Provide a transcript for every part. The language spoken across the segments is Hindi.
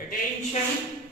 Attention!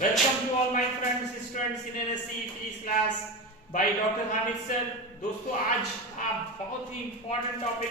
Welcome to all my friends, students in NSC Physics class by Dr. Hamid sir. दोस्तों आज आप बहुत ही इम्पोर्टेंट टॉपिक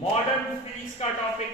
मॉडर्न फिजिक्स का topic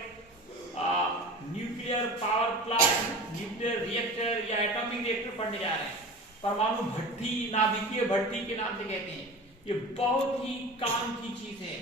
nuclear power plant, nuclear reactor या एटॉमिक रिएक्टर पढ़ने जा रहे हैं। परमाणु भट्टी, नाभिकीय भट्टी के नाम से कहते हैं। ये बहुत ही काम की चीज है।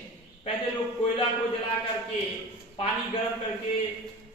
पहले लोग कोयला को जला करके, पानी गर्म करके,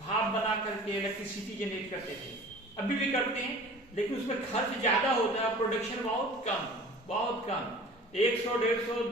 भाप बना करके इलेक्ट्रिसिटी जनरेट करते थे, अभी भी करते हैं, लेकिन उसमें खर्च ज्यादा होता है, प्रोडक्शन बहुत कम 100-150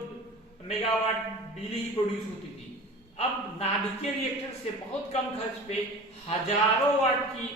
मेगावाट बिजली ही प्रोड्यूस होती थी। अब नाभिकीय रिएक्टर से बहुत कम खर्च पे हजारों वाट की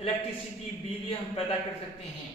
इलेक्ट्रिसिटी बिजली हम पैदा कर सकते हैं।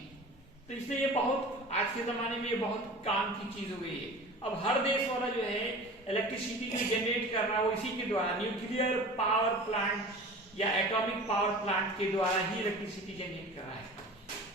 तो इसलिए ये बहुत आज के जमाने में ये बहुत काम की चीज हो गई है। अब हर देश वाला जो है इलेक्ट्रिसिटी जो जनरेट कर रहा है वो इसी के द्वारा, न्यूक्लियर पावर प्लांट या एटॉमिक पावर प्लांट के द्वारा ही इलेक्ट्रिसिटी जनरेट कर रहा है।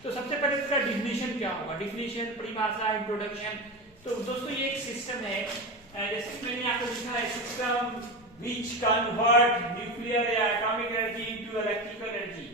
तो सबसे पहले इसका डिफिनेशन क्या होगा, डिफिनेशन, परिभाषा, इंट्रोडक्शन। तो दोस्तों ये एक सिस्टम है, जैसे मैंने आपको लिखा है, सिस्टम व्हिच कन्वर्ट न्यूक्लियर या atomic energy into electrical energy.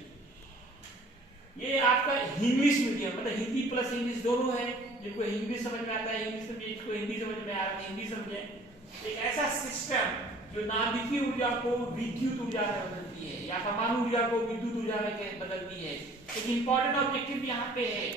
ये आपका इंग्लिश मीडियम, मतलब हिंदी प्लस इंग्लिश दोनों है। जिनको इंग्लिश समझ में आता है इंग्लिश समझिए, जिसको हिंदी समझ में आता है हिंदी समझे। एक ऐसा सिस्टम जो नाभिकीय ऊर्जा को विद्युत ऊर्जा में बदलती है या परमाणु ऊर्जा को विद्युत ऊर्जा में बदलती है। एक इंपॉर्टेंट ऑब्जेक्टिव यहाँ पे है,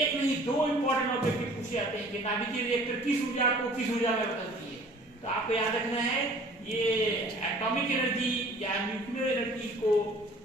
एक नहीं दो इंपॉर्टेंट ऑब्जेक्टिव पूछे जाते हैं कि नाभिकीय रिएक्टर किस ऊर्जा को किस ऊर्जा में बदलती है। तो आपको याद रखना है ये एटॉमिक एनर्जी या न्यूक्लियर एनर्जी को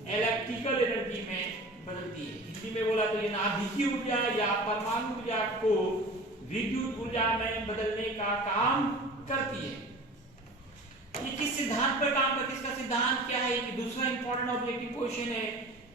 इलेक्ट्रिकल एनर्जी में बदलती है। हिंदी में बोला तो ये नाभिकीय ऊर्जा या परमाणु ऊर्जा को विद्युत ऊर्जा में बदलने का काम करती है। ये किस सिद्धांत पर काम करती है, इसका सिद्धांत क्या है कि दूसरा इंपॉर्टेंट ऑब्जेक्टिव क्वेश्चन है,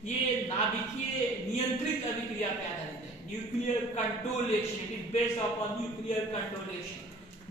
ये नाभिकीय नियंत्रित अभिक्रिया पे आधारित है। Nuclear control reaction, it is based upon nuclear control reaction.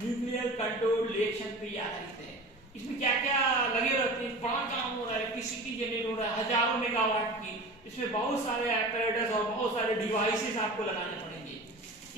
Nuclear control reaction पे आधारित है। इसमें क्या क्या लगे रहते हैं, बड़ा काम हो रहा है, इलेक्ट्रिसिटी जनरेट हो रहा है हजारों मेगावाट की। इसमें बहुत सारे एपरेटस और बहुत सारे डिवाइसेस आपको लगाने पड़ेंगे।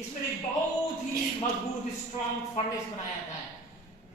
इसमें एक बहुत ही मजबूत स्ट्रॉन्ग फर्नेस बनाया जाता है।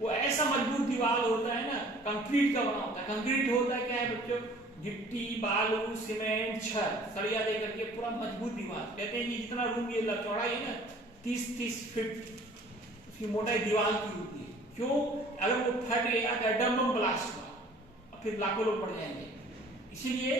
वो ऐसा मजबूत दीवार होता है ना, कंक्रीट का बना होता है। कंक्रीट होता है क्या है बच्चों, गिट्टी, बालू, सीमेंट, छड़, सरिया दे करके पूरा मजबूत दीवार। कहते हैं कि जितना रूम ये चौड़ाई है ना 30-30 फीट उसकी मोटाई दीवार की होती है। क्यों? अगर वो फट गया तो डम ब्लास्ट हुआ, फिर लाखों लोग पड़ जाएंगे। इसीलिए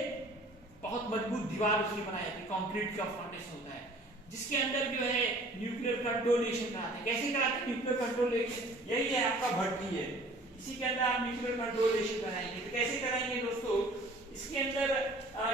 बहुत मजबूत दीवार उसकी बनाई जाती है, कंक्रीट का फर्नेस होता है, जिसके अंदर जो है न्यूक्लियर कंट्रोल रिएक्शन कराते हैं। कैसे कराते हैं न्यूक्लियर कंट्रोल रिएक्शन? यही है आपका भट्टी है, इसी के अंदर आप न्यूक्लियर कंट्रोल रिएक्शन कराएंगे। तो कैसे कराएंगे दोस्तों, इसके अंदर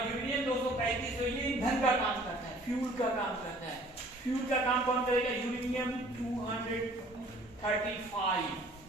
यूरेनियम 235 जो ये ईंधन का काम करता है, फ्यूल का काम करता है। फ्यूल का काम कौन करेगा? यूरेनियम 235।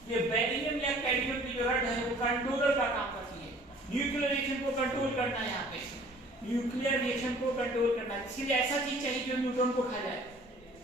ये बेरिलियम या कैडमियम की जो रड है वो कंट्रोलर का काम करती है। न्यूक्लियर रिएक्शन को कंट्रोल करना है, यहाँ पे न्यूक्लियर रिएक्शन को कंट्रोल करना है। इसलिए ऐसा चीज चाहिए जो न्यूट्रॉन को खा जाए।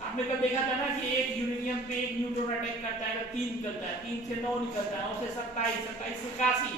आपने कल देखा था ना कि एक यूरेनियम पे एक न्यूट्रॉन अटैक करता है तो 3 निकलता है, 3 से 9 निकलता है, 9 से 27, 27 से 81,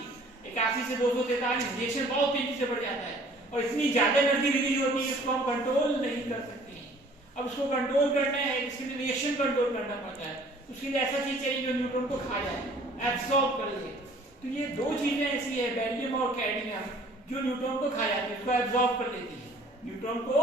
81 से 243। रिएक्शन बहुत तेजी से बढ़ जाता है और इतनी ज्यादा एनर्जी रिलीज होती है, इसको हम कंट्रोल नहीं कर सकते हैं। अब उसको कंट्रोल करना है, इसके लिए रिएक्शन कंट्रोल करना पड़ता है। उसके लिए ऐसा चीज चाहिए जो न्यूट्रॉन को खा जाए, एब्सॉर्ब कर ले। तो ये दो चीजें ऐसी है, बेरिलियम और कैडमियम, जो न्यूट्रॉन को खा जाती है, उसको एब्सॉर्ब कर लेती है। न्यूट्रॉन को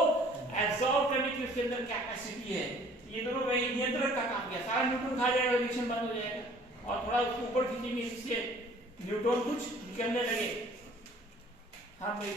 एब्सॉर्ब करने की उसके अंदर कैपेसिटी है। ये दोनों वही नियंत्रण का काम किया। सारा न्यूट्रॉन खा जाएगा, रिएक्शन बंद हो जाएगा और थोड़ा उसको ऊपर खींचेंगे जिससे न्यूट्रॉन कुछ निकलने लगे। हाँ भाई,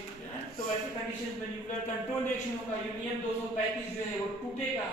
तो ऐसे कंडीशन में न्यूक्लियर कंट्रोल रिएक्शन होगा। यूरेनियम 235 जो है वो टूटेगा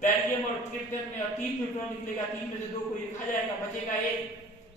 बेरिलियम और ट्रिप्टन में, और 3 न्यूट्रॉन निकलेगा, 3 में से 2 को ये खा जाएगा, बचेगा 1,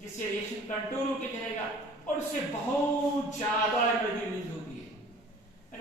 जिससे रिएक्शन कंट्रोल होकर चलेगा और उससे बहुत ज्यादा एनर्जी रिलीज होती है।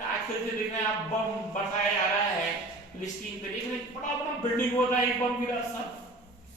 आजकल से देख रहे हैं आप, बम बरसाया जा रहा है, फिलिस्तीन पे देख रहे हैं बड़ा बड़ा बिल्डिंग हो रहा है, एक बम गिरा सब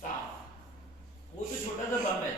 साफ। वो तो छोटा सा बम है,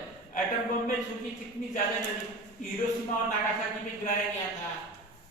एटम बम में सोचिए कितनी ज्यादा एनर्जी। हिरोशिमा और नागासाकी में गिराया गया था,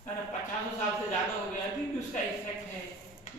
है ना, 50 साल से ज्यादा हो गया, अभी भी उसका इफेक्ट है,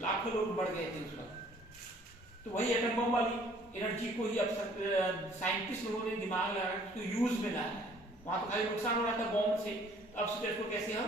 लाखों लोग बढ़ गए थे उस वक्त। तो वही एटम बम वाली एनर्जी को ही अब साइंटिस्ट लोगों ने दिमाग लगा उसको यूज में लाया है। वहां तो खाली नुकसान हो रहा था बॉम्ब से, अब सोचे इसको कैसे हम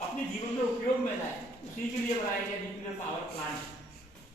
अपने जीवन में उपयोग में लाए, उसी के लिए बनाया गया न्यूक्लियर पावर प्लांट।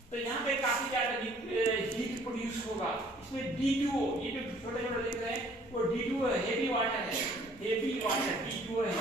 तो यहाँ पे काफी ज्यादा हीट प्रोड्यूस होगा। इसमें D2O, ये जो छोटे छोटे देख रहे हैं वो D2O हेवी वाटर है, हेवी वाटर D2O है।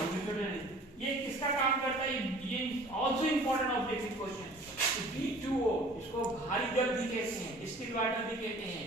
ये किस किसका काम करता है, ये also important objective question. D2O इसको भारी जल भी कहते हैं, स्टिल वाटर भी कहते हैं,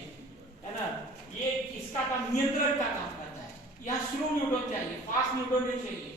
है ना। ये किसका काम, नियंत्रण का काम करता है। यहाँ स्लो न्यूट्रॉन चाहिए, फास्ट न्यूट्रॉन नहीं चाहिए।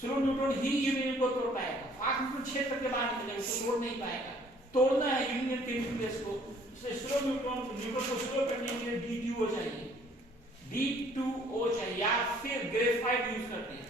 स्लो न्यूट्रॉन ही यूरेनियम को तोड़ पाएगा, फास्ट न्यूट्रॉन क्षेत्र के बाहर निकलेगा, उसको तोड़ नहीं पाएगा। तोड़ना है यूरेनियम के न्यूक्लियस को, इसलिए स्लो न्यूट्रॉन को स्लो करने के लिए D2O चाहिए, D2O चाहिए। या फिर ग्रेफाइट यूज करते हैं,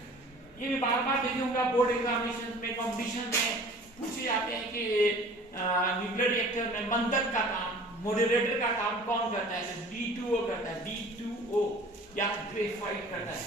ये भी बार बार देखे होंगे बोर्ड एग्जामिनेशन में, कंपटीशन में पूछे जाते हैं कि न्यूक्लियर रिएक्टर में मंदक का काम, मॉडरेटर का काम कौन करता है, तो D2O करता है, D2O या ग्रेफाइट करता है।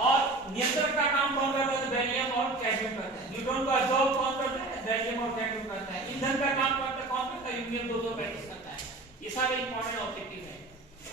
और नियंत्रण का काम कौन करता है, बेरिलियम और कैडमियम करता है। न्यूट्रॉन को अब्सॉर्ब कौन करता है, बेरिलियम और कैडमियम करता है। ईंधन का काम कौन करता है, यूरेनियम 235 करता है। ये सारे इंपॉर्टेंट ऑब्जेक्टिव है।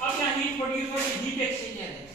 अब यहाँ हीट प्रोड्यूस होती है, हीट एक्सचेंजर है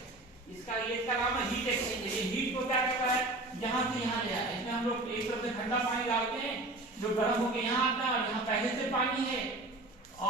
इसका, ये इसका नाम है हीट एक्सचेंजर। ये हीट को क्या करता है, यहाँ से यहाँ ले आता है। इसमें हम लोग एक तरफ से ठंडा पानी डालते हैं जो गर्म होकर यहाँ आता है, और यहाँ पहले से पानी है,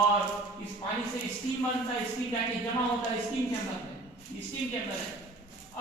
और इस पानी से स्टीम बनता है, स्टीम जाके जमा होता है स्टीम चैम्बर में, स्टीम चैम्बर है।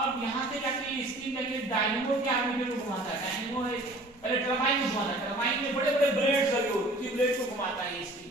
अब यहाँ से जाके स्टीम जाके डायनेमो के आर्मेचर को घुमाता है। डायनेमो है पहले टरबाइन में घुमाता है, टरबाइन में बड़े बड़े ब्लेड्स लगे होते हैं, उसी ब्लेड को घुमाता है स्टीम।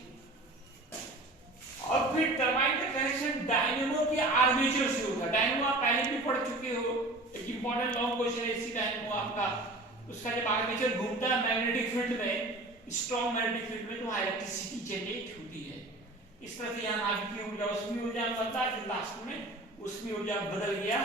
और फिर टरबाइन का कनेक्शन डायनेमो के आर्मेचर से होगा। डायनेमो आप पहले भी पढ़ चुके हो, एक इंपॉर्टेंट लॉन्ग क्वेश्चन है इसी डायनेमो आपका। उसका जब आर्मेचर घूमता है मैग्नेटिक फील्ड में, स्ट्रॉन्ग मैग्नेटिक फील्ड में, तो वहां इलेक्ट्रिसिटी जनरेट होती है। इस तरह से यहाँ नाभिकीय ऊर्जा, उसमें ऊर्जा बनता है, फिर लास्ट में उसमें ऊर्जा बदल गया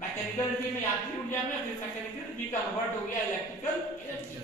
मैकेनिकल एनर्जी में, यांत्रिक ऊर्जा में, फिर मैकेनिकल एनर्जी कन्वर्ट हो गया इलेक्ट्रिकल एनर्जी।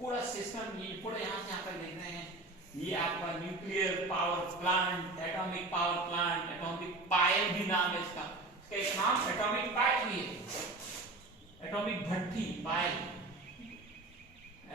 पूरा सिस्टम ये पूरा यहाँ से यहाँ पर देख रहे हैं, ये आपका nuclear power plant, atomic power plant, atomic pile भी नाम है इसका। इसका एक नाम एटॉमिक पायल भी है, एटॉमिक भट्टी पायल,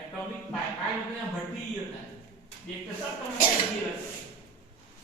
एटॉमिक पायल होता है, भट्टी ही होता है। ये तो सब तो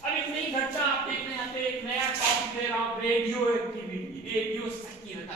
अब एक नई घटना आप देख रहे हैं, यहाँ पे एक नया टॉपिक दे रहा हूँ, रेडियो एक्टिविटी, रेडियो सक्रियता।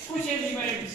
कुछ एलिमेंट्स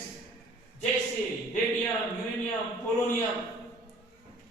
जैसे radium, uranium, polonium,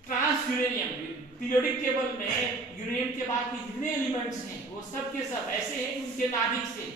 transuranium, periodic table में यूरेनियम के बाद के जितने एलिमेंट्स हैं वो सब के सब ऐसे हैं, उनके नाभिक से,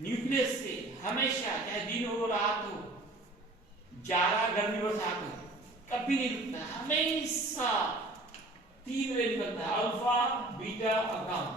न्यूक्लियस से हमेशा, चाहे दिन हो रात हो, जाड़ा गर्मी बरसात हो, कभी नहीं रुकता, हमेशा 3 रे निकलता है, अल्फा बीटा और गामा,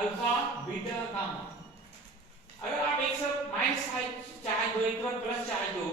अल्फा बीटा गामा। अगर आप एक तरफ माइनस चार्ज दो, एक तरफ प्लस चार्ज दो,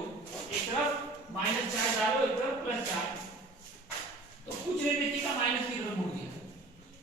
एक तरफ माइनस चार्ज डालो, एक तरफ प्लस चार्ज, तो कुछ रे देखिएगा माइनस की तरफ मुड़ गया,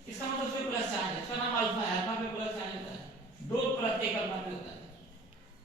इसका मतलब उसमें प्लस चार्ज है, इसका नाम अल्फा है, अल्फा पे प्लस चार्ज होता है, 2 प्लस 1 अल्फा पे होता है।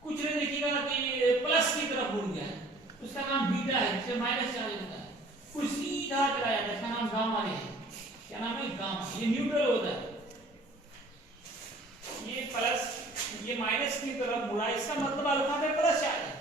कुछ रे देखिएगा कि प्लस की तरफ मुड़ गया है, उसका नाम बीटा है, जिसमें माइनस चार्ज होता है। कुछ सीधा चला जाता है, इसका नाम गामा है, क्या नाम है, गामा। ये न्यूट्रल होता है, ये प्लस, ये माइनस की तरफ मुड़ा, इसका मतलब अल्फा पे प्लस चार्ज है।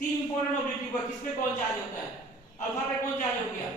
3 इंपॉर्टेंट ऑब्जेक्टिव पर किस पे कौन चार्ज होता है, अल्फा पे कौन चार्ज हो गया,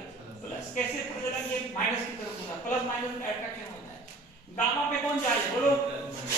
प्लस। कैसे पता चला कि माइनस की तरफ होता है, प्लस माइनस का अट्रैक्शन होता है। गामा पे कौन चार्ज है, बोलो,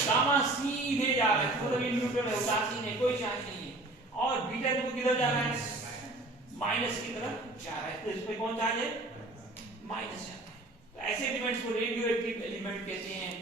गामा सीधे जा रहा है, मतलब ये न्यूट्रल है, उदासीन है, कोई चार्ज नहीं है। और बीटा तो किधर जा रहा है, माइनस की तरफ जा रहा है, तो इस पे कौन चार्ज है, माइनस चार्ज। तो ऐसे एलिमेंट्स को रेडियो एक्टिव एलिमेंट कहते हैं,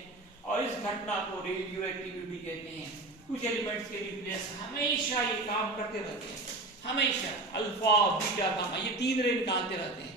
और इस घटना को रेडियो एक्टिविटी कहते हैं। कुछ एलिमेंट्स के न्यूक्लियस हमेशा ये काम करते रहते हैं, हमेशा अल्फा बीटा गामा, ये 3 रे निकालते रहते हैं।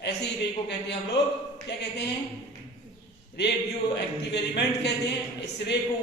ऐसे ही रे को कहते हैं हम लोग, क्या कहते हैं, रेडियो एक्टिव एलिमेंट कहते हैं। इस रे को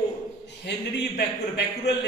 हेनरी बैक्यूरेल,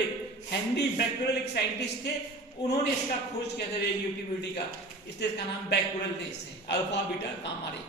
हेनरी बैक्यूरेल एक साइंटिस्ट थे, उन्होंने इसका खोज किया था रेडियो एक्टिविटी का, इसलिए इसका नाम बैक्यूरेल रेस है, अल्फा बीटा गामा रे।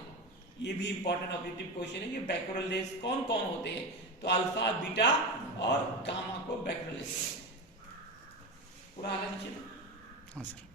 ये भी इंपॉर्टेंट ऑब्जेक्टिव क्वेश्चन है कि बैक्यूरेल रेस कौन कौन होते हैं, तो अल्फा बीटा और गामा को बैक्यूरेल रेस। पूरा हाल है, हाँ सर,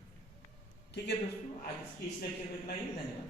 ठीक है दोस्तों, आज की इस लेक्चर में इतना ही, धन्यवाद।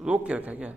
रोक के रखा क्या है।